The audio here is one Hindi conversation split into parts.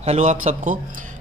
हेलो आप सबको।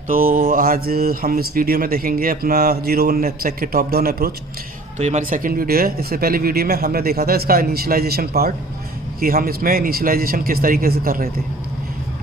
तो आज हम इस वीडियो में देखेंगे अपना 01 नैपसैक के टॉप डाउन अप्रोच। तो ये हमारी सेकंड वीडियो है। इससे पहले वीडियो में हमने देखा था इसका इनिशियलाइजेशन पार्ट, कि हम इसमें इनिशियलाइजेशन किस तरीके से कर रहे थे।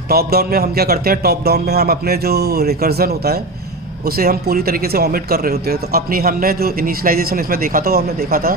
टॉप डाउन में हम क्या करते हैं, टॉप डाउन में हम अपने जो रिकर्जन होता है उसे हम पूरी तरीके से ओमिट कर रहे होते हैं। तो अपनी हमने जो इनिशियलाइजेशन इसमें देखा था, वो हमने देखा था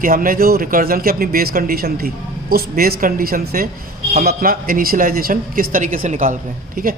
कि हमने जो रिकर्जन की अपनी बेस कंडीशन थी, उस बेस कंडीशन से हम अपना इनिशियलाइजेशन किस तरीके से निकाल रहे हैं। ठीक है,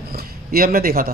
ये हमने देखा था।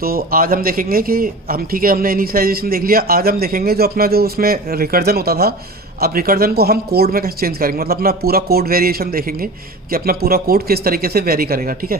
तो आज हम देखेंगे कि हम, ठीक है, हमने इनिशियलाइजेशन देख लिया। आज हम देखेंगे जो अपना जो उसमें रिकर्जन होता था, अब रिकर्जन को हम कोड में कैसे चेंज करेंगे, मतलब अपना पूरा कोड वेरिएशन देखेंगे कि अपना पूरा कोड किस तरीके से वेरी करेगा। ठीक है,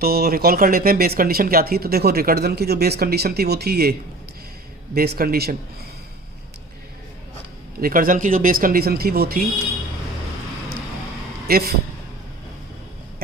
तो रिकॉल कर लेते हैं बेस कंडीशन क्या थी। तो देखो, रिकर्जन की जो बेस कंडीशन थी वो थी ये बेस कंडीशन। रिकर्जन की जो बेस कंडीशन थी वो थी if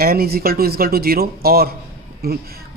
n is equal to 0 और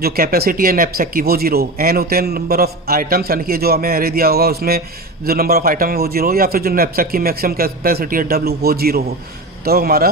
जो कैपेसिटी है नैपसैक की वो 0, n होते हैं नंबर ऑफ आइटम्स, यानी कि जो हमें एरे दिया होगा उसमें जो नंबर ऑफ आइटम है वो 0, या फिर जो नैपसैक की मैक्सिमम कैपेसिटी है W वो 0 हो, तो हमारा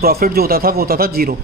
प्रॉफिट जो होता था वो होता था 0।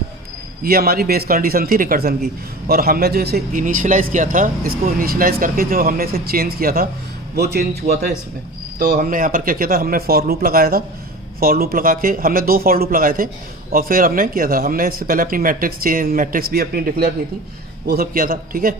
ये हमारी बेस कंडीशन थी रिकर्जन की। और हमने जो इसे इनिशियलाइज़ किया था, इसको इनिशियलाइज़ करके जो हमने इसे चेंज किया था वो चेंज हुआ था इसमें। तो हमने यहाँ पर क्या किया था, हमने फॉर लूप लगाया था। फॉर लूप लगा के हमने 2 फॉर लूप लगाए थे, और फिर हमने किया था, हमने इससे पहले अपनी मैट्रिक्स भी अपनी डिक्लेयर की थी, वो सब किया था। ठीक है,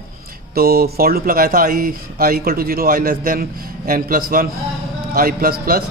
तो फॉर लूप लगाया था i equal to 0, i less than n+1, i plus plus,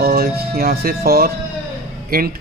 और यहाँ से for int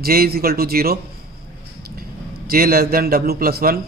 j is equal to 0, j less than w+1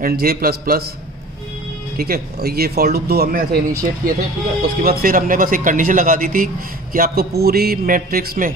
and j plus plus. ठीक है, और ये फॉर लूप 2 हमने ऐसे इनिशिएट किए थे। ठीक है, उसके बाद फिर हमने बस एक कंडीशन लगा दी थी कि आपको पूरी मैट्रिक्स में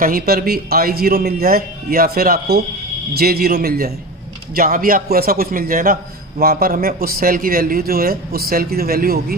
कहीं पर भी I0 मिल जाए या फिर आपको J0 मिल जाए, जहाँ भी आपको ऐसा कुछ मिल जाए ना, वहाँ पर हमें उस सेल की वैल्यू जो है, उस सेल की जो वैल्यू होगी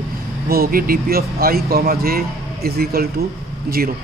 वो होगी dp of i, j is equal to 0।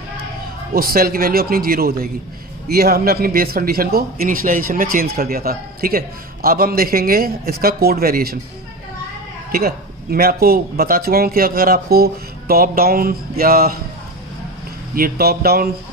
उस सेल की वैल्यू अपनी 0 हो जाएगी। ये हमने अपनी बेस कंडीशन को इनिशियलाइजेशन में चेंज कर दिया था। ठीक है, अब हम देखेंगे इसका कोड वेरिएशन। ठीक है, मैं आपको बता चुका हूँ कि अगर आपको टॉप डाउन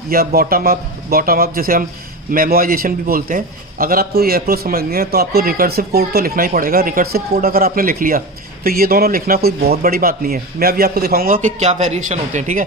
या बॉटम अप जैसे हम मेमोराइजेशन भी बोलते हैं, अगर आपको ये अप्रोच समझनी है तो आपको रिकर्सिव कोड तो लिखना ही पड़ेगा। रिकर्सिव कोड अगर आपने लिख लिया तो ये दोनों लिखना कोई बहुत बड़ी बात नहीं है। मैं अभी आपको दिखाऊंगा कि क्या वेरिएशन होते हैं। ठीक है,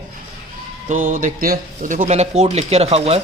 तो देखते हैं। तो देखो, मैंने कोड लिख के रखा हुआ है,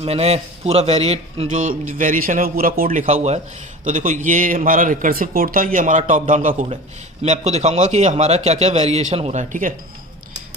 मैंने पूरा वेरिएशन है वो पूरा कोड लिखा हुआ है। तो देखो, ये हमारा रिकर्सिव कोड था, ये हमारा टॉप डाउन का कोड है। मैं आपको दिखाऊंगा कि हमारा क्या क्या वेरिएशन हो रहा है। ठीक है,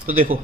तो देखो,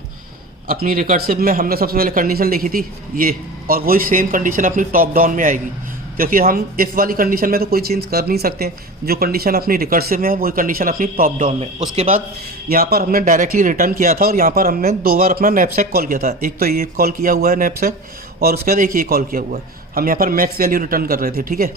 अपनी रिकर्सिव में हमने सबसे पहले कंडीशन लिखी थी ये, और वही सेम कंडीशन अपनी टॉप डाउन में आएगी, क्योंकि हम इफ़ वाली कंडीशन में तो कोई चेंज कर नहीं सकते। जो कंडीशन अपनी रिकर्सिव में है वही कंडीशन अपनी टॉप डाउन में। उसके बाद यहाँ पर हमने डायरेक्टली रिटर्न किया था, और यहाँ पर हमने 2 बार अपना नैपसैक कॉल किया था। एक तो ये कॉल किया हुआ है नैपसैक, और उसके बाद एक ये कॉल किया हुआ है। हम यहाँ पर मैक्स वैल्यू रिटर्न कर रहे थे। ठीक है,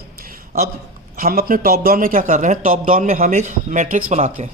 अब हम अपने टॉप डाउन में क्या कर रहे हैं, टॉप डाउन में हम एक मैट्रिक्स बनाते हैं।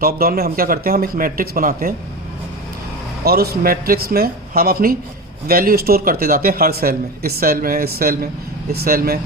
टॉप डाउन में हम क्या करते हैं, हम एक मैट्रिक्स बनाते हैं, और उस मैट्रिक्स में हम अपनी वैल्यू स्टोर करते जाते हैं हर सेल में, इस सेल में, इस सेल में, इस सेल में,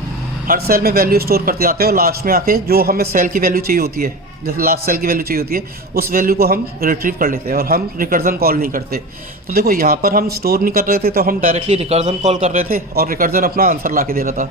हर सेल में वैल्यू स्टोर करते जाते हैं। और लास्ट में आके जो हमें सेल की वैल्यू चाहिए होती है, जैसे लास्ट सेल की वैल्यू चाहिए होती है, उस वैल्यू को हम रिट्रीव कर लेते हैं, और हम रिकर्जन कॉल नहीं करते। तो देखो, यहाँ पर हम स्टोर नहीं कर रहे थे, तो हम डायरेक्टली रिकर्जन कॉल कर रहे थे, और रिकर्जन अपना आंसर ला के दे रहा था।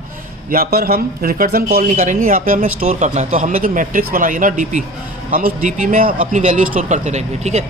यहाँ पर हम रिकर्जन कॉल नहीं करेंगे, यहाँ पर हमें स्टोर करना है। तो हमने जो मैट्रिक्स बनाई है ना DP, हम उस DP में अपनी वैल्यू स्टोर करते रहेंगे। ठीक है,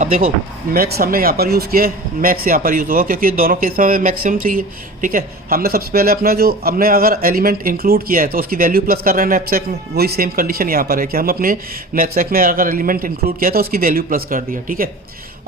अब देखो, मैक्स हमने यहाँ पर यूज़ किया है, मैक्स यहाँ पर यूज़ होगा क्योंकि दोनों केस में मैक्सिमम चाहिए। ठीक है, हमने सबसे पहले अपना जो हमने अगर एलिमेंट इंक्लूड किया है तो उसकी वैल्यू प्लस कर रहे हैं नैपसैक में, वही सेम कंडीशन यहाँ पर है कि हम अपने नैपसैक में अगर एलिमेंट इंक्लूड किया तो उसकी वैल्यू प्लस कर दिया। ठीक है,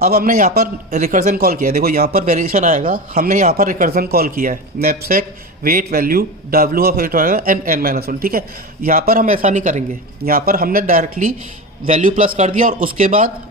अब हमने यहाँ पर रिकर्जन कॉल किया है। देखो, यहाँ पर वेरिएशन आएगा, हमने यहाँ पर रिकर्जन कॉल किया है, knapsack weight value W of weight and n-1। ठीक है, यहाँ पर हम ऐसा नहीं करेंगे, यहाँ पर हमने डायरेक्टली वैल्यू प्लस कर दिया, और उसके बाद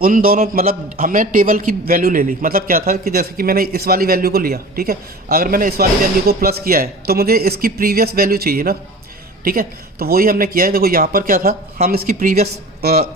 उन दोनों, मतलब हमने टेबल की वैल्यू ले ली। मतलब क्या था कि जैसे कि मैंने इस वाली वैल्यू को लिया, ठीक है, अगर मैंने इस वाली वैल्यू को प्लस किया है तो मुझे इसकी प्रीवियस वैल्यू चाहिए ना। ठीक है, तो वही हमने किया है। देखो, यहाँ पर क्या था, हम इसकी प्रीवियस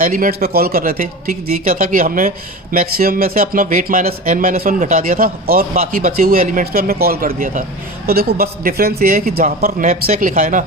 एलिमेंट्स पे कॉल कर रहे थे। ठीक, ये क्या था कि हमने मैक्सिमम में से अपना वेट माइनस n-1 घटा दिया था, और बाकी बचे हुए एलिमेंट्स पे हमने कॉल कर दिया था। तो देखो, बस डिफरेंस ये है कि जहाँ पर नैपसैक लिखा है ना,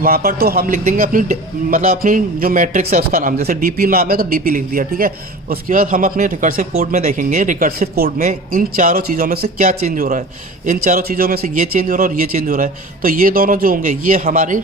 वहाँ पर तो हम लिख देंगे अपनी जो मैट्रिक्स है उसका नाम, जैसे DP नाम है तो DP लिख दिया। ठीक है, उसके बाद हम अपने रिकर्सिव कोड में देखेंगे, रिकर्सिव कोड में इन चारों चीज़ों में से क्या चेंज हो रहा है। इन चारों चीज़ों में से ये चेंज हो रहा है और ये चेंज हो रहा है। तो ये दोनों जो होंगे ये हमारे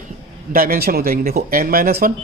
डायमेंशन हो जाएंगी, देखो n-1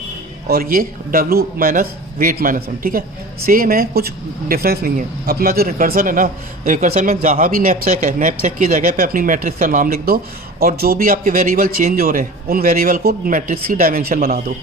और ये W माइनस वेट -1, ठीक है, सेम है, कुछ डिफरेंस नहीं है। अपना जो रिकर्सन है ना, रिकर्सन में जहाँ भी नैपसैक है, नैपसैक की जगह पे अपनी मैट्रिक्स का नाम लिख दो और जो भी आपके वेरिएबल चेंज हो रहे हैं उन वेरिएबल को मैट्रिक्स की डायमेंशन बना दो।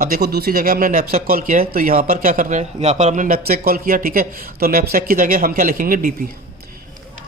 अब देखो दूसरी जगह हमने नैपसैक कॉल किया है, तो यहाँ पर क्या कर रहे हैं, यहाँ पर हमने नैपसैक कॉल किया, ठीक है, तो नैपसैक की जगह हम क्या लिखेंगे, DP।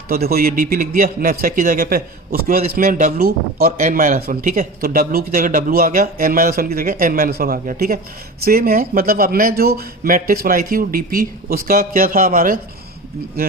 तो देखो ये DP लिख दिया नैपसैक की जगह पे। उसके बाद इसमें W और n-1, ठीक है, तो W की जगह W आ गया, n-1 की जगह n-1 आ गया, ठीक है, सेम है। मतलब हमने जो मैट्रिक्स बनाई थी वो DP, उसका क्या था, हमारे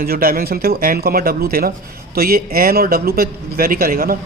जो डायमेंशन थे वो n, W थे ना, तो ये n और W पे वेरी करेगा ना।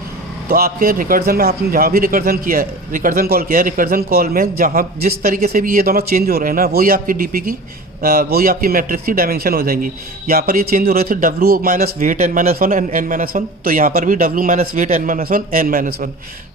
तो आपके रिकर्जन में आपने जहाँ भी रिकर्जन किया है, रिकर्जन कॉल किया है, रिकर्जन कॉल में जहाँ जिस तरीके से भी ये दोनों चेंज हो रहे हैं ना, वही आपकी DP की वही आपकी मैट्रिक्स की डायमेंशन हो जाएंगी। यहाँ पर ये चेंज हो रहे थे W minus weight n-1 and n-1, तो यहाँ पर भी W minus weight n-1 n-1,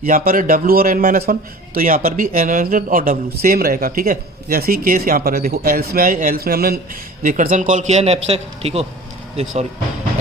यहाँ पर W और n-1, तो यहाँ पर भी n-1 और W सेम रहेगा, ठीक है। जैसे ही केस यहाँ पर है, देखो एल्स में आए, एल्स में हमने रिकर्जन कॉल किया है नैपसैक, ठीक हो, सॉरी,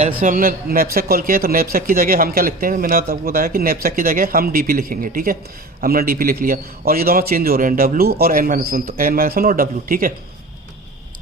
एल्स में हमने नैपसैक कॉल किया है, तो नैपसैक की जगह हम क्या लिखते हैं, मैंने आपको बताया कि नैपसैक की जगह हम DP लिखेंगे, ठीक है, हमने DP लिख लिया और ये दोनों चेंज हो रहे हैं W और n-1, तो n-1 और W, ठीक है,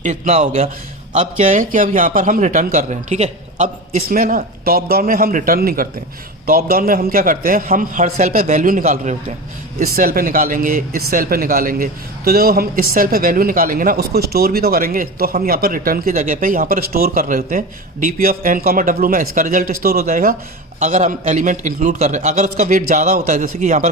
इतना हो गया। अब क्या है कि अब यहाँ पर हम रिटर्न कर रहे हैं, ठीक है। अब इसमें ना टॉप डाउन में हम रिटर्न नहीं करते हैं, टॉप डाउन में हम क्या करते हैं, हम हर सेल पे वैल्यू निकाल रहे होते हैं, इस सेल पे निकालेंगे, इस सेल पे निकालेंगे, तो जो हम इस सेल पे वैल्यू निकालेंगे ना, उसको स्टोर भी तो करेंगे, तो हम यहाँ पर रिटर्न की जगह पे यहाँ पर स्टोर कर रहे होते हैं। DP ऑफ n, W में इसका रिजल्ट स्टोर हो जाएगा अगर हम एलिमेंट इंक्लूड कर रहे हैं। अगर उसका वेट ज़्यादा होता है, जैसे कि यहाँ पर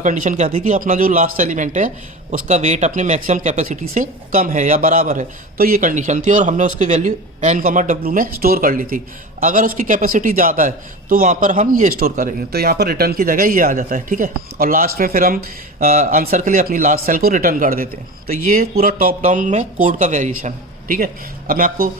कंडीशन क्या थी कि अपना जो लास्ट एलिमेंट है उसका वेट अपने मैक्सिमम कैपेसिटी से कम है या बराबर है, तो ये कंडीशन थी और हमने उसकी वैल्यू n, W में स्टोर कर ली थी। अगर उसकी कैपेसिटी ज़्यादा है तो वहाँ पर हम ये स्टोर करेंगे, तो यहाँ पर रिटर्न की जगह ये आ जाता है, ठीक है, और लास्ट में फिर हम आंसर के लिए अपनी लास्ट सेल को रिटर्न कर देते हैं। तो ये पूरा टॉप डाउन में कोड का वेरिएशन है, ठीक है। अब मैं आपको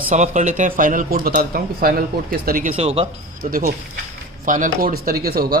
सम अप कर लेते हैं, फाइनल कोड बता देता हूँ कि फाइनल कोड किस तरीके से होगा। तो देखो फाइनल कोड इस तरीके से होगा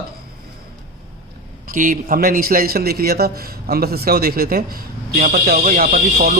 कि हमने इनिशियलाइजेशन देख लिया था, हम बस इसका वो देख लेते हैं। तो यहाँ पर क्या होगा, यहाँ पर भी फॉर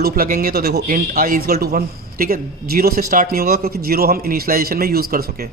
लूप लगेंगे, तो देखो int i = 1, ठीक है, 0 से स्टार्ट नहीं होगा क्योंकि 0 हम इनिशियलाइजेशन में यूज़ कर सके,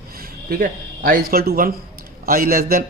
ठीक है। i = 1, i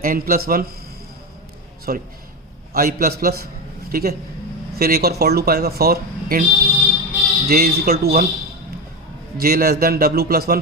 n+1, sorry i++, ठीक है। फिर एक और फॉर लूप आएगा, for int j = 1, j W+1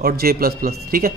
और j++, ठीक है।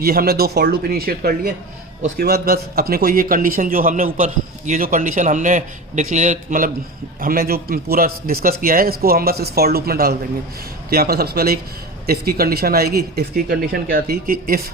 ये हमने दो फॉर लूप इनिशिएट कर लिए। उसके बाद बस अपने को ये कंडीशन जो हमने ऊपर, ये जो कंडीशन हमने डिक्लेयर, मतलब हमने जो पूरा डिस्कस किया है, इसको हम बस इस फॉर लूप में डाल देंगे। तो यहाँ पर सबसे पहले एक इफ़ की कंडीशन आएगी। इफ़ की कंडीशन क्या थी कि इफ़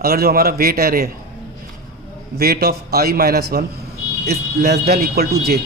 अगर जो हमारा वेट एरे है, weight of i-1 is <= j,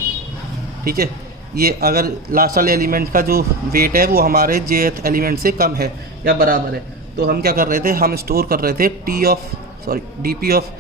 ठीक है, ये अगर लास्ट वाले एलिमेंट का जो वेट है वो हमारे jth एलिमेंट से कम है या बराबर है, तो हम क्या कर रहे थे, हम स्टोर कर रहे थे DP ऑफ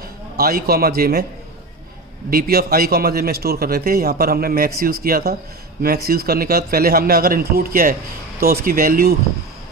i, j में, DP ऑफ i, j में स्टोर कर रहे थे। यहाँ पर हमने मैक्स यूज़ किया था। मैक्स यूज़ करने के बाद पहले हमने अगर इंक्लूड किया है तो उसकी वैल्यू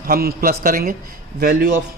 हम प्लस करेंगे, वैल्यू ऑफ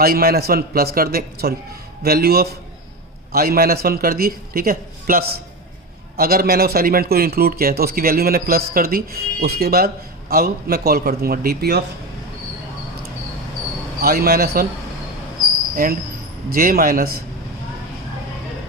i-1 प्लस कर दें, सॉरी वैल्यू ऑफ i-1 कर दी, ठीक है, प्लस अगर मैंने उस एलिमेंट को इंक्लूड किया है तो उसकी वैल्यू मैंने प्लस कर दी। उसके बाद अब मैं कॉल कर दूंगा DP of i-1 and j minus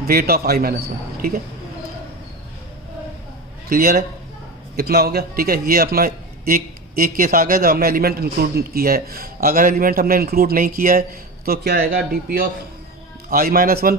weight of i-1, ठीक है, क्लियर है, इतना हो गया, ठीक है। ये अपना एक केस आ गया जब हमने एलिमेंट इंक्लूड किया है। अगर एलिमेंट हमने इंक्लूड नहीं किया है तो क्या आएगा, DP ऑफ i-1,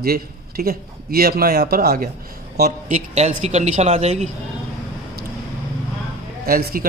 j, ठीक है, ये अपना यहाँ पर आ गया। और एक एल्स की कंडीशन आ जाएगी, एल्स की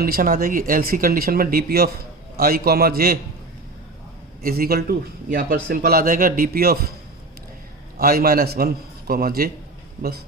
कंडीशन में DP of i, j is equal to, यहाँ पर सिंपल आ जाएगा DP ऑफ i-1, j, बस,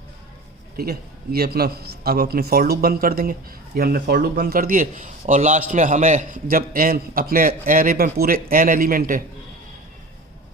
ठीक है। ये अपना अब अपने फॉर लूप बंद कर देंगे। ये हमने फॉर लूप बंद कर दिए और लास्ट में हमें जब n अपने एरे में पूरे n एलिमेंट है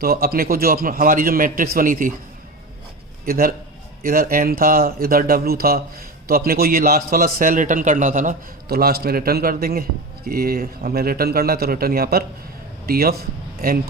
तो अपने को जो हमारी जो मैट्रिक्स बनी थी, इधर n था, इधर W था, तो अपने को ये लास्ट वाला सेल रिटर्न करना था ना, तो लास्ट में रिटर्न कर देंगे कि हमें रिटर्न करना है, तो रिटर्न यहाँ पर T of n,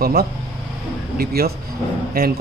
DP of n,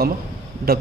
W,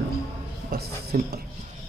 बस सिंपल,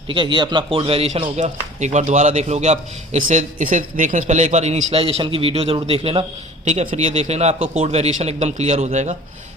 ठीक है। ये अपना कोड वेरिएशन हो गया। एक बार दोबारा देख लोगे आप, इसे देखने से पहले एक बार इनिशियलाइजेशन की वीडियो ज़रूर देख लेना, ठीक है, फिर ये देख लेना, आपको कोड वेरिएशन एकदम क्लियर हो जाएगा।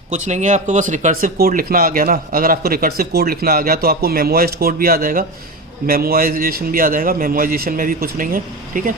कुछ नहीं है, आपको बस रिकर्सिव कोड लिखना आ गया ना। अगर आपको रिकर्सिव कोड लिखना आ गया तो आपको मेमोइज्ड कोड भी आ जाएगा, मेमोइजेशन भी आ जाएगा। मेमोइजेशन में भी कुछ नहीं है, ठीक है।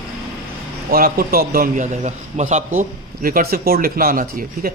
और आपको टॉप डाउन भी आ जाएगा, बस आपको रिकर्सिव कोड लिखना आना चाहिए, ठीक है।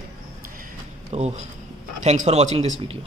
तो thanks for watching this video.